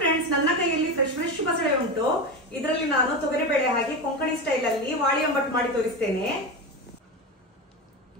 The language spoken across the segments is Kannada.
ಫ್ರೆಂಡ್ಸ್, ನನ್ನ ಕೈಯಲ್ಲಿ ಫ್ರೆಶ್ ಬಸಳೆ ಉಂಟು. ಇದರಲ್ಲಿ ನಾನು ತೊಗರಿಬೇಳೆ ಹಾಕಿ ಕೊಂಕಣಿ ಸ್ಟೈಲ್ ಅಲ್ಲಿ ವಾಳಿ ಅಂಬಟ್ಟು ಮಾಡಿ ತೋರಿಸ್ತೇನೆ.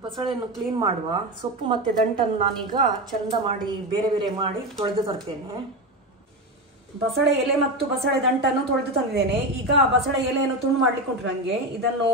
ಬಸಳೆಯನ್ನು ಕ್ಲೀನ್ ಮಾಡುವ. ಸೊಪ್ಪು ಮತ್ತೆ ದಂಟನ್ನು ನಾನೀಗ ಚಂದ ಮಾಡಿ ಬೇರೆ ಬೇರೆ ಮಾಡಿ ತೊಳೆದು ತರ್ತೇನೆ. ಬಸಳೆ ಎಲೆ ಮತ್ತು ಬಸಳೆ ದಂಟನ್ನು ತೊಳೆದು ತಂದಿದ್ದೇನೆ. ಈಗ ಬಸಳೆ ಎಲೆಯನ್ನು ತುಂಡು ಮಾಡ್ಲಿಕ್ಕೆ ಉಂಟು ನನಗೆ. ಇದನ್ನು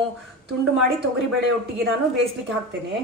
ತುಂಡು ಮಾಡಿ ತೊಗರಿಬೇಳೆ ಒಟ್ಟಿಗೆ ನಾನು ಬೇಯಿಸ್ಲಿಕ್ಕೆ ಹಾಕ್ತೇನೆ.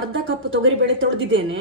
ಅರ್ಧ ಕಪ್ ತೊಗರಿಬೇಳೆ ತೊಳೆದಿದ್ದೇನೆ.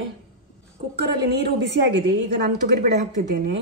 ಕುಕ್ಕರಲ್ಲಿ ನೀರು ಬಿಸಿಯಾಗಿದೆ. ಈಗ ನಾನು ತೊಗರಿಬೇಳೆ ಹಾಕ್ತಿದ್ದೇನೆ.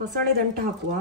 ಬಸಳೆ ದಂಟ ಹಾಕುವ.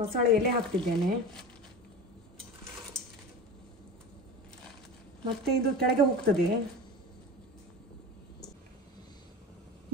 ಬಸಳೆ ಎಲೆ ಹಾಕ್ತಿದ್ದೇನೆ. ಮತ್ತೆ ಇದು ಕೆಳಗೆ ಹೋಗ್ತದೆ.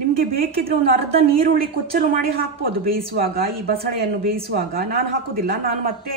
ನಿಮ್ಗೆ ಬೇಕಿದ್ರೆ ಒಂದು ಅರ್ಧ ನೀರುಳ್ಳಿ ಕೊಚ್ಚಲು ಮಾಡಿ ಹಾಕ್ಬೋದು ಬೇಯಿಸುವಾಗ. ಈ ಬಸಳೆಯನ್ನು ಬೇಯಿಸುವಾಗ ನಾನು ಹಾಕುದಿಲ್ಲ. ನಾನು ಮತ್ತೆ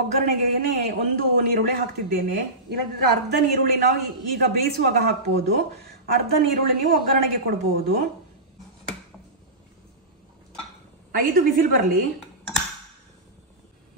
ಒಗ್ಗರಣೆಗೆ ಒಂದು ನೀರುಳ್ಳಿ ಹಾಕ್ತಿದ್ದೇನೆ. ಇಲ್ಲದಿದ್ರೆ ಅರ್ಧ ನೀರುಳ್ಳಿ ನಾವು ಈಗ ಬೇಯಿಸುವಾಗ ಹಾಕ್ಬಹುದು. ಅರ್ಧ ನೀರುಳ್ಳಿ ನೀವು ಒಗ್ಗರಣೆಗೆ ಕೊಡಬಹುದು. 5 ವಿಸಿಲ್ ಬರಲಿ.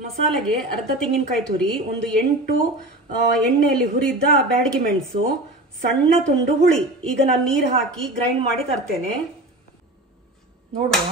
ಮಸಾಲೆಗೆ ಅರ್ಧ ತೆಂಗಿನಕಾಯಿ ತುರಿ, ಒಂದು 8 ಎಣ್ಣೆಯಲ್ಲಿ ಹುರಿದ ಬ್ಯಾಡಗಿ ಮೆಣಸು, ಸಣ್ಣ ತುಂಡು ಹುಳಿ. ಈಗ ನಾನು ನೀರು ಹಾಕಿ ಗ್ರೈಂಡ್ ಮಾಡಿ ತರ್ತೇನೆ. ನೋಡುವ,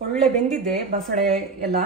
ಒಳ್ಳೆ ಬೆಂದಿದೆ ಬಸಳೆ ಎಲ್ಲ.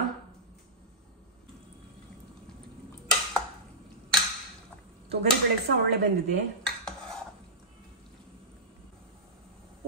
ತೊಗರಿಬೇಳೆ ಸಹ ಒಳ್ಳೆ ಬೆಂದಿದೆ.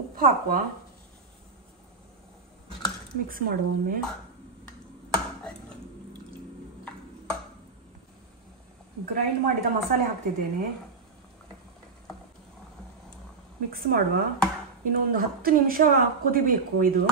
ಉಪ್ಪು ಹಾಕುವ. ಮಿಕ್ಸ್ ಮಾಡುವ ಒಮ್ಮೆ. ಗ್ರೈಂಡ್ ಮಾಡಿದ ಮಸಾಲೆ ಹಾಕ್ತಿದ್ದೇನೆ. ಮಿಕ್ಸ್ ಮಾಡುವ. ಇನ್ನು ಒಂದು 10 ನಿಮಿಷ ಕುದಿಬೇಕು ಇದು.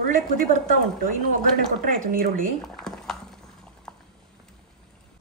ಒಳ್ಳೆ ಕುದಿ ಬರ್ತಾ ಉಂಟು. ಇನ್ನು ಒಗ್ಗರಣೆ ಕೊಟ್ಟರೆ ಆಯ್ತು. ನೀರುಳ್ಳಿ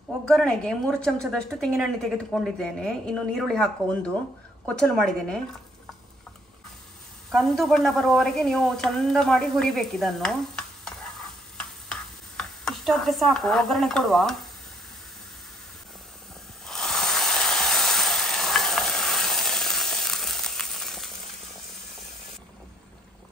ಒಗ್ಗರಣೆಗೆ 3 ಚಮಚದಷ್ಟು ತೆಂಗಿನೆಣ್ಣೆ ತೆಗೆದುಕೊಂಡಿದ್ದೇನೆ. ಇನ್ನು ನೀರುಳ್ಳಿ ಹಾಕೋ. ಒಂದು ಕೊಚ್ಚಲು ಮಾಡಿದ್ದೇನೆ. ಕಂದು ಬಣ್ಣ ಬರುವವರೆಗೆ ನೀವು ಚಂದ ಮಾಡಿ ಹುರಿಬೇಕಿದನ್ನು. ಇಷ್ಟಾದ್ರೆ ಸಾಕು. ಒಗ್ಗರಣೆ ಕೊಡುವ.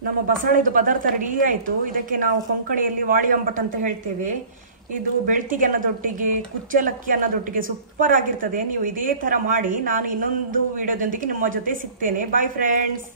ನಮ್ಮ ಬಸಳೆದು ಪದಾರ್ಥ ರೆಡಿ ಆಯಿತು. ಇದಕ್ಕೆ ನಾವು ಕೊಂಕಣಿಯಲ್ಲಿ ವಾಳಿ ಅಂಬಟ್ಟು ಅಂತ ಹೇಳ್ತೇವೆ. ಇದು ಬೆಳ್ತಿಗೆ ಅನ್ನದೊಟ್ಟಿಗೆ, ಕುಚ್ಚಲಕ್ಕಿ ಅನ್ನದೊಟ್ಟಿಗೆ ಸೂಪರ್ ಆಗಿರ್ತದೆ. ನೀವು ಇದೇ ಥರ ಮಾಡಿ. ನಾನು ಇನ್ನೊಂದು ವಿಡಿಯೋದೊಂದಿಗೆ ನಿಮ್ಮ ಜೊತೆ ಸಿಗ್ತೇನೆ. Bye friends.